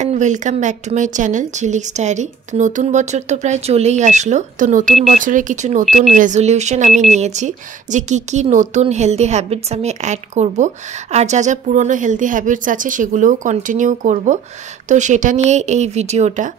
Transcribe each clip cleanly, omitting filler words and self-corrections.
And welcome back to my channel Jhilik's diary. तो नतून बछर तो प्राय चलेई आसलो। तो नतून बछरे किछु नतून रेजोल्यूशन आमी नियेछि जे की नतून हेल्दी हैबिट्स आमी ऐड करब और जा जा पुरानो हेल्दी हैबिट्स आछे सेगुलोও कन्टिन्यू करब। तो सेटा निये এই ভিডিওটা।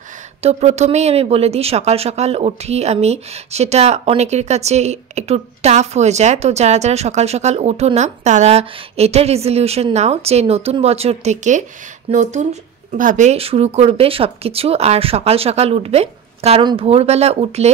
तो प्रथमेই आमी बोले दी सकाल सकाल उठी आमी सेटा अनेकेर काछे एकटु टाफ हो जाए। तो जारा जारा सकाल सकाल ओठो ना तारा एटा रेजोल्यूशन नाओ जे नतून बछर थेके नतून भावे शुरू करबे सबकिछु और सकाल सकाल उठबे, कारण भोरबेला उठले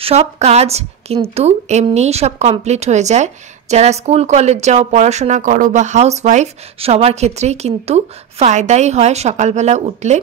सब काज किन्तु एमनी सब कमप्लीट हो जाए। যারা স্কুল কলেজ যাও পড়াশোনা করো বা হাউসওয়াইফ সবার ক্ষেত্রেই কিন্তু ফায়দাই হয় সকালবেলা উঠলে।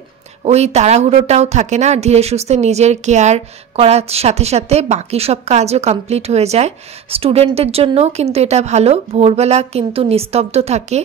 ওই তাড়াহুড়োটাও থাকে না, ধীরে সুস্থে নিজের কেয়ার করার সাথে সাথে বাকি সব কাজও কমপ্লিট হয়ে যায়। স্টুডেন্টদের জন্যও কিন্তু এটা ভালো, ভোরবেলা কিন্তু নিস্তব্ধ থাকে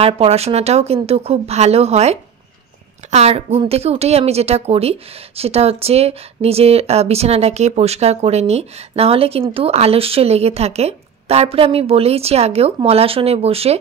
আর পড়াশোনাটাও কিন্তু খুব ভালো হয়। আর ঘুম থেকে উঠেই আমি যেটা করি সেটা হচ্ছে নিজের বিছানাটাকে পরিষ্কার করে নিই, না হলে কিন্তু আলস্য লেগে থাকে। তারপরে আমি বলেইছি আগেও মলাসনে বসে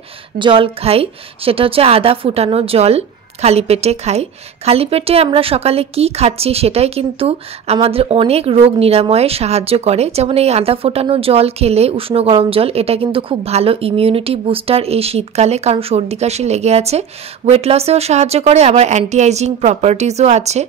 জল খাই, সেটা হচ্ছে আদা ফুটানো জল খালি পেটে খাই। খালি পেটে আমরা সকালে কি খাচ্ছি সেটাই কিন্তু আমাদের অনেক রোগ নিরাময়ে সাহায্য করে। যেমন এই আদা ফোটানো জল খেলে, উষ্ণ গরম জল, এটা কিন্তু খুব ভালো ইমিউনিটি বুস্টার এই শীতকালে, কারণ সর্দি কাশি লেগে আছে। ওয়েট লসেও সাহায্য করে, আবার অ্যান্টি এজিং প্রপার্টিজও আছে।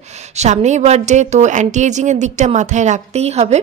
সামনেই বার্থডে, তো অ্যান্টি এজিংয়ের দিকটা মাথায় রাখতেই হবে।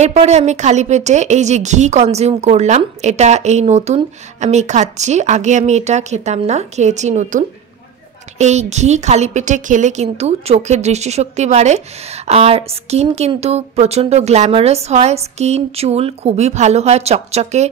এরপরে আমি খালি পেটে এই যে ঘি কনজিউম করলাম, এটা এই নতুন আমি খাচ্ছি, আগে আমি এটা খেতাম না, খেয়েছি নতুন। এই ঘি খালি পেটে খেলে কিন্তু চোখের দৃষ্টিশক্তি বাড়ে আর স্কিন কিন্তু প্রচণ্ড গ্ল্যামারাস হয়, স্কিন চুল খুবই ভালো হয়, চকচকে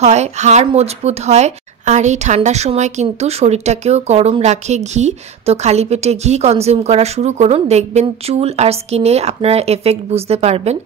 হয়, হাড় মজবুত হয়। আর এই ঠান্ডার সময় কিন্তু শরীরটাকেও গরম রাখে ঘি। তো খালি পেটে ঘি কনজিউম করা শুরু করুন, দেখবেন চুল আর স্কিনে আপনারা এফেক্ট বুঝতে পারবেন।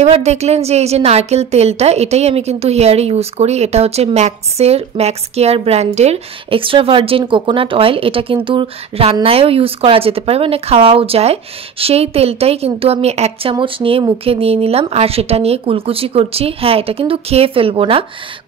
এবার দেখলেন যে এই যে নারকেল তেলটা, এটাই আমি কিন্তু হেয়ারে ইউজ করি। এটা হচ্ছে ম্যাক্স কেয়ার ব্র্যান্ডের এক্সট্রা ভার্জিন কোকোনাট অয়েল। এটা কিন্তু রান্নায়ও ইউজ করা যেতে পারে, মানে খাওয়াও যায়। সেই তেলটাই কিন্তু আমি 1 চামচ নিয়ে মুখে নিয়ে নিলাম আর সেটা নিয়ে কুলকুচি করছি। হ্যাঁ, এটা কিন্তু খেয়ে ফেলবো না,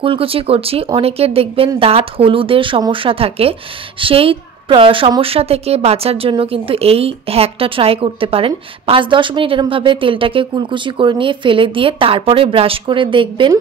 কুলকুচি করছি। অনেকের দেখবেন দাঁত হলুদের সমস্যা থাকে, সেই সমস্যা থেকে বাঁচার জন্য কিন্তু এই হ্যাকটা ট্রাই করতে পারেন। 5-10 মিনিট এরকমভাবে তেলটাকে কুলকুচি করে নিয়ে ফেলে দিয়ে তারপরে ব্রাশ করে দেখবেন।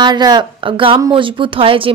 আর গাম মজবুত হয়, যে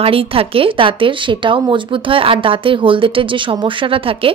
মাড়ি থাকে দাঁতের সেটাও মজবুত হয়, আর দাঁতের হলদেটের যে সমস্যাটা থাকে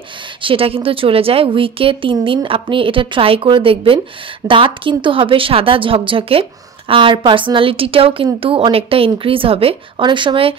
সেটা কিন্তু চলে যায়। উইকে 3 দিন আপনি এটা ট্রাই করে দেখবেন, দাঁত কিন্তু হবে সাদা ঝকঝকে আর পার্সোনালিটিটাও কিন্তু অনেকটা ইনক্রিজ হবে। অনেক সময়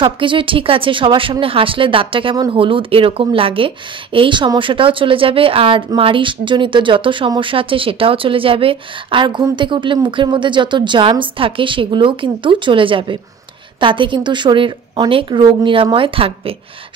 সব কিছুই ঠিক আছে, সবার সামনে হাসলে দাঁতটা কেমন হলুদ এরকম লাগে, এই সমস্যাটাও চলে যাবে। আর মাড়িজনিত যত সমস্যা আছে সেটাও চলে যাবে। আর ঘুম থেকে উঠলে মুখের মধ্যে যত জার্মস থাকে সেগুলোও কিন্তু চলে যাবে। তাতে কিন্তু শরীর অনেক রোগ নিরাময় থাকবে।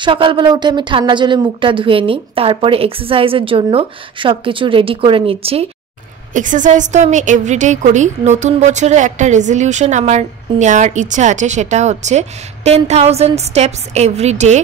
সকালবেলা উঠে আমি ঠান্ডা জলে মুখটা ধুয়ে নিই, তারপরে এক্সারসাইজের জন্য সব কিছু রেডি করে নিচ্ছি। এক্সারসাইজ তো আমি এভরিডেই করি। নতুন বছরে একটা রেজলিউশন আমার নেওয়ার ইচ্ছা আছে, সেটা হচ্ছে 10,000 স্টেপস এভরি ডে।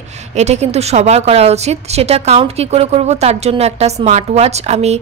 এটা কিন্তু সবার করা উচিত। সেটা কাউন্ট কি করে করব, তার জন্য একটা স্মার্ট ওয়াচ আমি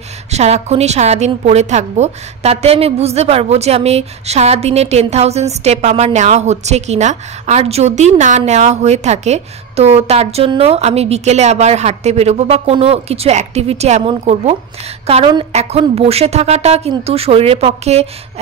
সারাদিন পরে থাকবো। তাতে আমি বুঝতে পারবো যে আমি সারাদিনে 10,000 স্টেপ আমার নেওয়া হচ্ছে কি না। আর যদি না নেওয়া হয়ে থাকে তো তার জন্য আমি বিকেলে আবার হাঁটতে বেরোবো বা কোনো কিছু অ্যাক্টিভিটি এমন করব। কারণ এখন বসে থাকাটা কিন্তু শরীরের পক্ষে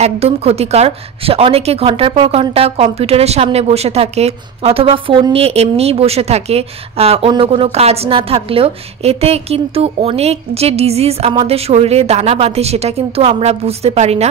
একদম ক্ষতিকর। অনেকে ঘন্টার পর ঘন্টা কম্পিউটারের সামনে বসে থাকে অথবা ফোন নিয়ে এমনিই বসে থাকে, অন্য কোনো কাজ না থাকলেও। এতে কিন্তু অনেক যে ডিজিজ আমাদের শরীরে দানা বাঁধে সেটা কিন্তু আমরা বুঝতে পারি না।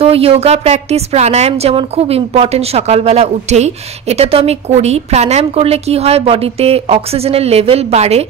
তো যোগা প্র্যাকটিস, প্রাণায়াম যেমন খুব ইম্পর্টেন্ট সকালবেলা উঠেই, এটা তো আমি করি। প্রাণায়াম করলে কি হয়, বডিতে অক্সিজেনের লেভেল বাড়ে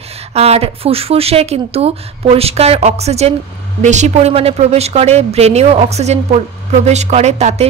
আর ফুসফুসে কিন্তু পরিষ্কার অক্সিজেন বেশি পরিমাণে প্রবেশ করে, ব্রেনেও অক্সিজেন প্রবেশ করে, তাতে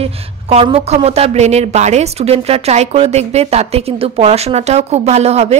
কর্মক্ষমতা ব্রেনের বাড়ে। স্টুডেন্টরা ট্রাই করে দেখবে, তাতে কিন্তু পড়াশোনাটাও খুব ভালো হবে।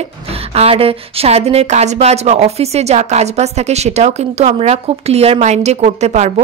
আর সারাদিনের কাজবাজ বা অফিসে যা কাজবাজ থাকে সেটাও কিন্তু আমরা খুব ক্লিয়ার মাইন্ডে করতে পারবো।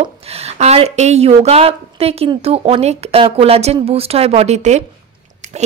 আর এই যোগাতে কিন্তু অনেক কোলাজেন বুস্ট হয় বডিতে।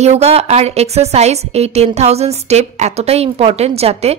যোগা আর এক্সারসাইজ এই 10,000 স্টেপ এতটাই ইম্পর্টেন্ট যাতে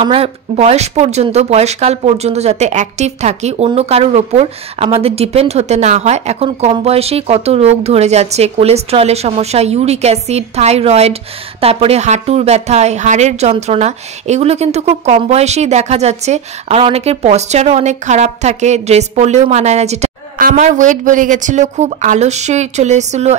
আমরা বয়সকাল পর্যন্ত যাতে অ্যাক্টিভ থাকি, অন্য কারোর ওপর আমাদের ডিপেন্ড হতে না হয়। এখন কম বয়সেই কত রোগ ধরে যাচ্ছে, কোলেস্টেরলের সমস্যা, ইউরিক অ্যাসিড, থাইরয়েড, তারপরে হাঁটুর ব্যথা, হাড়ের যন্ত্রণা, এগুলো কিন্তু খুব কম বয়সেই দেখা যাচ্ছে। আর অনেকের পশ্চারও অনেক খারাপ থাকে, ড্রেস পরলেও মানায় না। যেটা আমার ওয়েট বেড়ে গেছিলো, খুব আলস্য চলে এসেছিলো,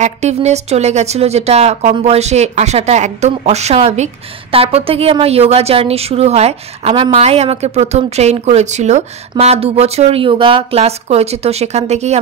অ্যাক্টিভনেস চলে গেছিলো, যেটা কম বয়সে আসাটা একদম অস্বাভাবিক। তারপর থেকেই আমার যোগা জার্নি শুরু হয়। আমার মাই আমাকে প্রথম ট্রেন করেছিল, মা 2 বছর যোগা ক্লাস করেছে, তো সেখান থেকেই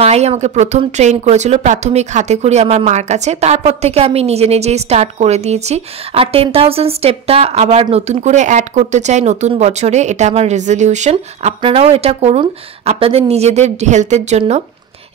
মাই আমাকে প্রথম ট্রেন করেছিল, প্রাথমিক হাতেখড়ি আমার মার কাছে। তারপর থেকে আমি নিজেই স্টার্ট করে দিয়েছি। আর 10,000 স্টেপটা আবার নতুন করে অ্যাড করতে চাই নতুন বছরে, এটা আমার রেজলিউশন। আপনারাও এটা করুন আপনাদের নিজেদের হেলথের জন্য।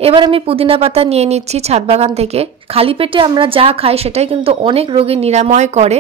এবার আমি পুদিনা পাতা নিয়ে নিচ্ছি ছাদ বাগান থেকে। খালি পেটে আমরা যা খাই সেটাই কিন্তু অনেক রোগের নিরাময় করে।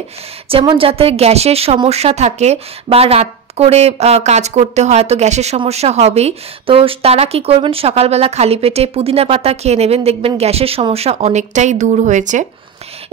যেমন যাতে গ্যাসের সমস্যা থাকে বা রাত করে কাজ করতে হয়, তো গ্যাসের সমস্যা হবেই, তো তারা কি করবেন, সকালবেলা খালি পেটে পুদিনা পাতা খেয়ে নেবেন, দেখবেন গ্যাসের সমস্যা অনেকটাই দূর হয়েছে।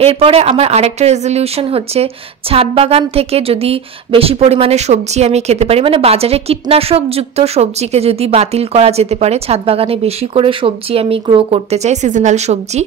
এরপরে আমার আরেকটা রেজলিউশন হচ্ছে, ছাদ বাগান থেকে যদি বেশি পরিমাণে সবজি আমি খেতে পারি, মানে বাজারে কীটনাশকযুক্ত সবজিকে যদি বাতিল করা যেতে পারে, ছাদ বাগানে বেশি করে সবজি আমি গ্রো করতে চাই, সিজনাল সবজি।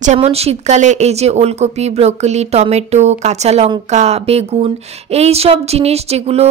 যেমন শীতকালে এই যে ওলকপি, ব্রোকলি, টমেটো, কাঁচা লঙ্কা, বেগুন, এই সব জিনিস যেগুলো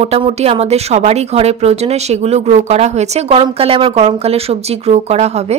মোটামুটি আমাদের সবারই ঘরে প্রয়োজনে, সেগুলো গ্রো করা হয়েছে। গরমকালে আবার গরমকালে সবজি গ্রো করা হবে।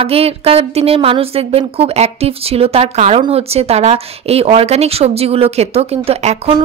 আগেকার দিনের মানুষ দেখবেন খুব অ্যাক্টিভ ছিল, তার কারণ হচ্ছে তারা এই অর্গানিক সবজিগুলো খেত। কিন্তু এখন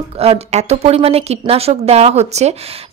এত পরিমাণে কীটনাশক দেওয়া হচ্ছে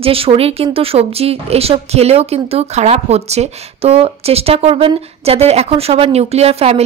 যে শরীর কিন্তু সবজি এইসব খেলেও কিন্তু খারাপ হচ্ছে। তো চেষ্টা করবেন, যাদের এখন সবার নিউক্লিয়ার ফ্যামিলি,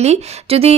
যদি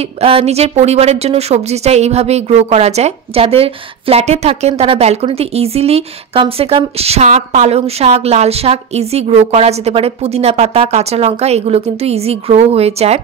নিজের পরিবারের জন্য সবজি চাই, এইভাবেই গ্রো করা যায়। যাদের ফ্ল্যাটে থাকেন তারা ব্যালকনিতে ইজিলি কমসে কম শাক, পালং শাক, লাল শাক ইজি গ্রো করা যেতে পারে। পুদিনা পাতা, কাঁচা লঙ্কা, এগুলো কিন্তু ইজি গ্রো হয়ে যায়।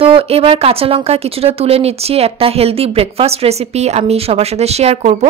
তো এবার কাঁচা লঙ্কা কিছুটা তুলে নিচ্ছি, একটা হেলদি ব্রেকফাস্ট রেসিপি আমি সবার সাথে শেয়ার করব।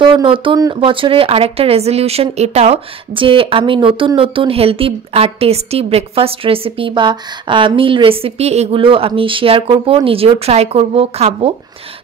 তো নতুন বছরে আরেকটা রেজলিউশন এটাও যে আমি নতুন হেলদি আর টেস্টি ব্রেকফাস্ট রেসিপি বা মিল রেসিপি এগুলো আমি শেয়ার করব, নিজেও ট্রাই করব, খাবো।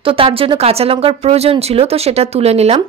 তো তার জন্য কাঁচা লঙ্কার প্রয়োজন ছিল, তো সেটা তুলে নিলাম।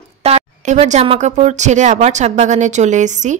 এবার জামা কাপড় ছেড়ে আবার ছাদ বাগানে চলে এসেছি।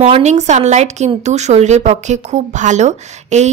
মর্নিং সানলাইট কিন্তু শরীরের পক্ষে খুব ভালো। এই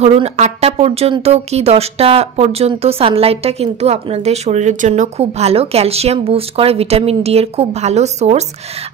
ধরুন 8টা পর্যন্ত কি 10টা পর্যন্ত সানলাইটটা কিন্তু আপনাদের শরীরের জন্য খুব ভালো, ক্যালসিয়াম বুস্ট করে, ভিটামিন ডি এর খুব ভালো সোর্স।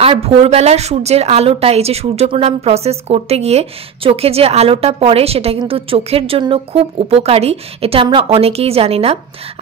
আর ভোরবেলার সূর্যের আলোটা, এই যে সূর্য প্রণাম প্রসেস করতে গিয়ে চোখে যে আলোটা পড়ে, সেটা কিন্তু চোখের জন্য খুব উপকারী, এটা আমরা অনেকেই জানি না।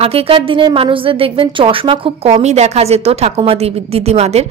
আগেকার দিনের মানুষদের দেখবেন চশমা খুব কমই দেখা যেত, ঠাকুমা দিদিমাদের,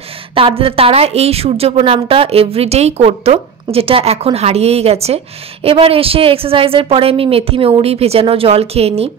তারা এই সূর্য প্রণামটা এভরিডেই করতো, যেটা এখন হারিয়েই গেছে। এবার এসে এক্সারসাইজের পরে আমি মেথি মৌরি ভেজানো জল খেয়ে নিই।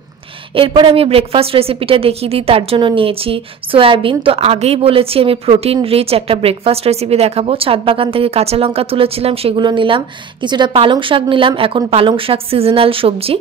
এরপরে আমি ব্রেকফাস্ট রেসিপিটা দেখিয়ে দিই। তার জন্য নিয়েছি সয়াবিন। তো আগেই বলেছি আমি প্রোটিন রিচ একটা ব্রেকফাস্ট রেসিপি দেখাবো। ছাদ বাগান থেকে কাঁচা লঙ্কা তুলেছিলাম, সেগুলো নিলাম। কিছুটা পালং শাক নিলাম, এখন পালং শাক সিজনাল সবজি।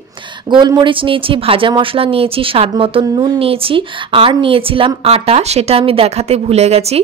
গোলমরিচ নিয়েছি, ভাজা মশলা নিয়েছি, স্বাদ মতন নুন নিয়েছি, আর নিয়েছিলাম আটা, সেটা আমি দেখাতে ভুলে গেছি,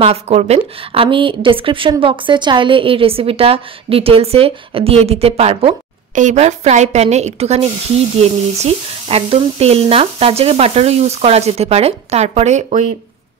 মাফ করবেন। আমি ডেসক্রিপশন বক্সে চাইলে এই রেসিপিটা ডিটেলসে দিয়ে দিতে পারবো। এইবার ফ্রাই প্যানে একটুখানি ঘি দিয়ে নিয়েছি, একদম তেল না, তার জায়গায় বাটারও ইউজ করা যেতে পারে। তারপরে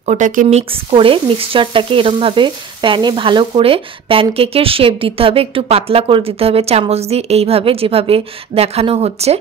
ওটাকে মিক্স করে, মিক্সচারটাকে এরমভাবে প্যানে ভালো করে প্যানকেকের শেপ দিতে হবে, একটু পাতলা করে দিতে হবে চামচ দিয়ে, এইভাবে যেভাবে দেখানো হচ্ছে।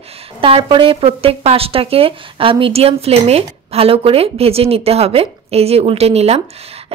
তারপরে প্রত্যেক পাশটাকে মিডিয়াম ফ্লেমে ভালো করে ভেজে নিতে হবে। এই যে উল্টে নিলাম।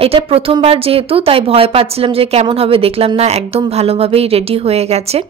এটা প্রথমবার যেহেতু, তাই ভয় পাচ্ছিলাম যে কেমন হবে, দেখলাম না একদম ভালোভাবেই রেডি হয়ে গেছে।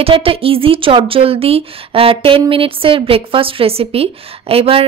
এটা একটা ইজি চটজলদি 10 মিনিটসের ব্রেকফাস্ট রেসিপি। এবার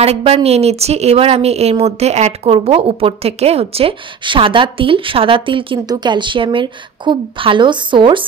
আরেকবার নিয়ে নিচ্ছি। এবার আমি এর মধ্যে অ্যাড করব উপর থেকে হচ্ছে সাদা তিল। সাদা তিল কিন্তু ক্যালসিয়ামের খুব ভালো সোর্স,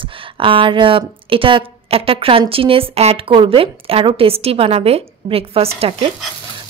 আর এটা একটা ক্রাঞ্চিনেস অ্যাড করবে, আরও টেস্টি বানাবে ব্রেকফাস্টটাকে।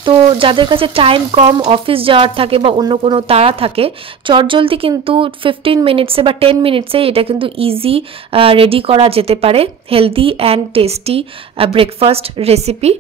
তো যাদের কাছে টাইম কম, অফিস যাওয়ার থাকে বা অন্য কোনো তাড়া থাকে, চটজলদি কিন্তু 15 মিনিটসে বা 10 মিনিটসে এটা কিন্তু ইজি রেডি করা যেতে পারে, healthy and tasty breakfast recipe.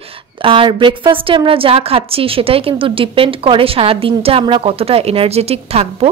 আর ব্রেকফাস্টে আমরা যা খাচ্ছি সেটাই কিন্তু ডিপেন্ড করে সারা দিনটা আমরা কতটা এনার্জেটিক থাকবো।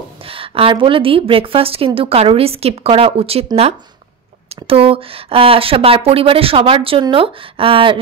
আর বলে দিই, ব্রেকফাস্ট কিন্তু কারোরই স্কিপ করা উচিত না। তো পরিবারের সবার জন্য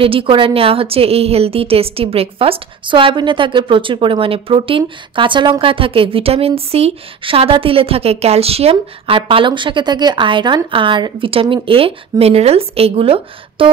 রেডি করে নেওয়া হচ্ছে এই হেলদি টেস্টি ব্রেকফাস্ট। সয়াবিনে থাকে প্রচুর পরিমাণে প্রোটিন, কাঁচা লঙ্কায় থাকে ভিটামিন সি, সাদা তিলে থাকে ক্যালসিয়াম, আর পালং শাকে থাকে আয়রন আর ভিটামিন এ, মিনারেলস এগুলো। তো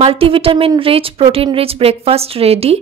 multivitamin rich, protein rich breakfast ready.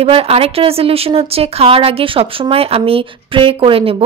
এবার আরেকটা রেজলিউশন হচ্ছে খাওয়ার আগে সবসময় আমি প্রে করে নেব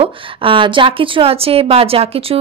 যা কিছু আছে বা যা কিছু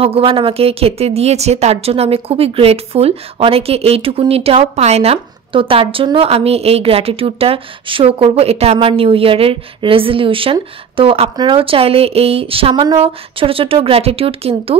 ভগবান আমাকে খেতে দিয়েছে তার জন্য আমি খুবই গ্রেটফুল। অনেকে এইটুকুনিটাও পায় না, তো তার জন্য আমি এই গ্র্যাটিটিউডটা শো করব। এটা আমার নিউ ইয়ারের রেজলিউশন। তো আপনারাও চাইলে এই সামান্য ছোট ছোট গ্র্যাটিটিউড কিন্তু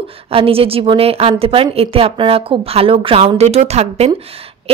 নিজের জীবনে আনতে পারেন, এতে আপনারা খুব ভালো গ্রাউন্ডেডও থাকবেন।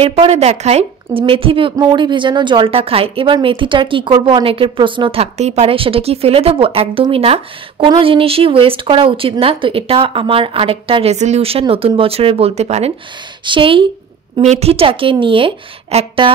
এরপরে দেখায় মেথি মৌরি ভেজানো জলটা খাই। এবার মেথিটার কি করব অনেকের প্রশ্ন থাকতেই পারে, সেটা কি ফেলে দেব? একদমই না, কোনো জিনিসই ওয়েস্ট করা উচিত না। তো এটা আমার আরেকটা রেজলিউশন নতুন বছরে বলতে পারেন। সেই মেথিটাকে নিয়ে একটা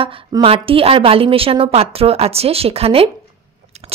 মাটি আর বালি মেশানো পাত্র আছে, সেখানে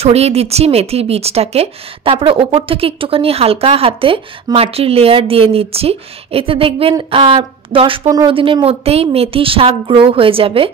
ছড়িয়ে দিচ্ছি মেথির বীজটাকে। তারপরে ওপর থেকে একটুখানি হালকা হাতে মাটির লেয়ার দিয়ে নিচ্ছি। এতে দেখবেন 10-15 দিনের মধ্যেই মেথি শাক গ্রো হয়ে যাবে।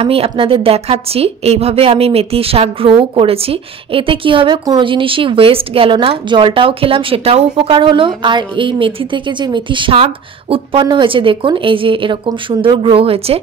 আমি আপনাদের দেখাচ্ছি, এইভাবে আমি মেথি শাক গ্রো করেছি। এতে কি হবে, কোনো জিনিসই ওয়েস্ট গেল না, জলটাও খেলাম সেটাও উপকার হলো, আর এই মেথি থেকে যে মেথি শাক উৎপন্ন হয়েছে দেখুন এই যে এরকম সুন্দর গ্রো হয়েছে,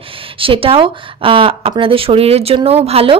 সেটাও আপনাদের শরীরের জন্যও ভালো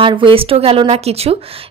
আর ওয়েস্টও গেল না কিছু।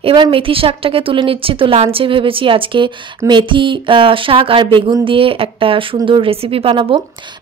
এবার মেথি শাকটাকে তুলে নিচ্ছি। তো লাঞ্চে ভেবেছি আজকে মেথি শাক আর বেগুন দিয়ে একটা সুন্দর রেসিপি বানাবো।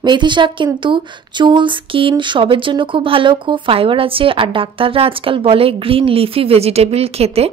মেথি শাক কিন্তু চুল, স্কিন সবের জন্য খুব ভালো, খুব ফাইবার আছে, আর ডাক্তাররা আজকাল বলে গ্রিন লিফি ভেজিটেবল খেতে।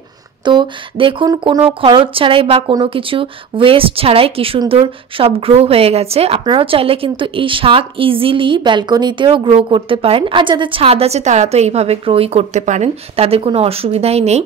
তো দেখুন কোনো খরচ ছাড়াই বা কোনো কিছু ওয়েস্ট ছাড়াই কি সুন্দর সব গ্রো হয়ে গেছে। আপনারাও চাইলে কিন্তু এই শাক ইজিলি ব্যালকনিতেও গ্রো করতে পারেন, আর যাদের ছাদ আছে তারা তো এইভাবে গ্রোই করতে পারেন, তাদের কোনো অসুবিধাই নেই।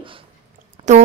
তো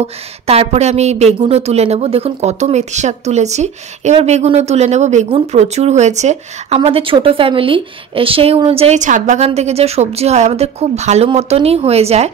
তারপরে আমি বেগুনও তুলে নেব। দেখুন কত মেথি শাক তুলেছি, এবার বেগুনও তুলে নেব। বেগুন প্রচুর হয়েছে, আমাদের ছোট ফ্যামিলি, সেই অনুযায়ী ছাদ বাগান থেকে যা সবজি হয় আমাদের খুব ভালো মতনই হয়ে যায়।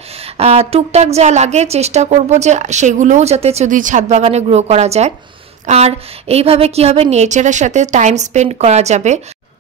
টুকটাক যা লাগে চেষ্টা করব যে সেগুলোও যাতে যদি ছাদ বাগানে গ্রো করা যায়। আর এইভাবে কি হবে, নেচারের সাথে টাইম স্পেন্ড করা যাবে।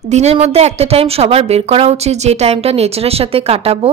দিনের মধ্যে একটা টাইম সবার বের করা উচিত যে টাইমটা নেচারের সাথে কাটাবো।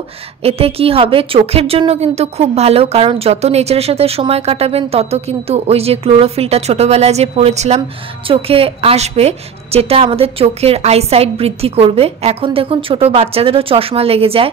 এতে কি হবে, চোখের জন্য কিন্তু খুব ভালো, কারণ যত নেচারের সাথে সময় কাটাবেন তত কিন্তু ওই যে ক্লোরোফিলটা ছোটোবেলায় যে পড়েছিলাম চোখে আসবে, যেটা আমাদের চোখের আইসাইট বৃদ্ধি করবে। এখন দেখুন ছোট বাচ্চাদেরও চশমা লেগে যায়,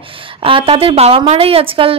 তাদের বাবা মারাই আজকাল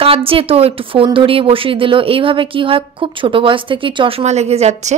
কাজ যে তো একটু ফোন ধরিয়ে বসিয়ে দিল, এইভাবে কি হয় খুব ছোট বয়স থেকেই চশমা লেগে যাচ্ছে।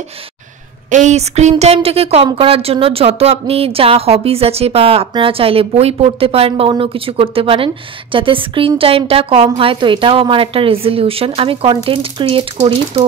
এই স্ক্রিন টাইমটাকে কম করার জন্য যত আপনি যা হবিজ আছে বা আপনারা চাইলে বই পড়তে পারেন বা অন্য কিছু করতে পারেন যাতে স্ক্রিন টাইমটা কম হয়। তো এটাও আমার একটা রেজলিউশন। আমি কন্টেন্ট ক্রিয়েট করি, তো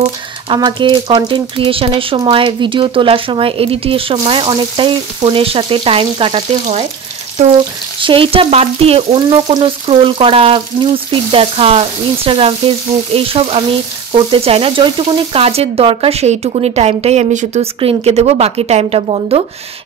আমাকে কন্টেন্ট ক্রিয়েশনের সময়, ভিডিও তোলার সময়, এডিটিংয়ের সময় অনেকটাই ফোনের সাথে টাইম কাটাতে হয়। তো সেইটা বাদ দিয়ে অন্য কোনো স্ক্রোল করা, নিউজ ফিড দেখা, ইনস্টাগ্রাম, ফেসবুক এইসব আমি করতে চাই না। যেইটুকুনি কাজের দরকার সেইটুকুনি টাইমটাই আমি শুধু স্ক্রিনকে দেবো, বাকি টাইমটা বন্ধ।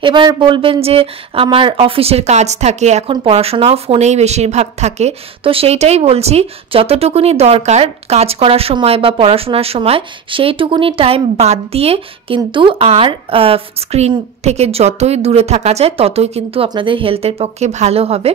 এবার বলবেন যে আমার অফিসের কাজ থাকে, এখন পড়াশোনাও ফোনেই বেশিরভাগ থাকে, তো সেইটাই বলছি যতটুকুনি দরকার কাজ করার সময় বা পড়াশোনার সময় সেইটুকুনি টাইম বাদ দিয়ে কিন্তু আর স্ক্রিন থেকে যতই দূরে থাকা যায় ততই কিন্তু আপনাদের হেলথের পক্ষে ভালো হবে।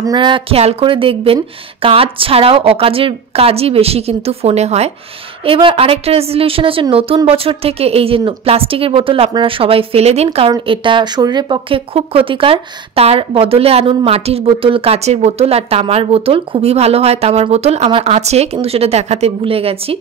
আপনারা খেয়াল করে দেখবেন কাজ ছাড়াও অকাজের কাজই বেশি কিন্তু ফোনে হয়। এবার আরেকটা রেজলিউশন আছে, নতুন বছর থেকে এই যে প্লাস্টিকের বোতল আপনারা সবাই ফেলে দিন, কারণ এটা শরীরের পক্ষে খুব ক্ষতিকর। তার বদলে আনুন মাটির বোতল, কাচের বোতল আর তামার বোতল, খুবই ভালো হয় তামার বোতল, আমার আছে কিন্তু সেটা দেখাতে ভুলে গেছি।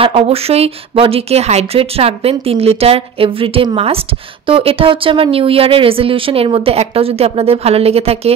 আর অবশ্যই বডিকে হাইড্রেট রাখবেন, 3 লিটার এভরিডে মাস্ট। তো এটা হচ্ছে আমার নিউ ইয়ারের রেজলিউশন। এর মধ্যে একটাও যদি আপনাদের ভালো লেগে থাকে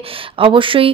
অবশ্যই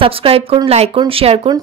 সাবস্ক্রাইব করুন, লাইক করুন, শেয়ার করুন।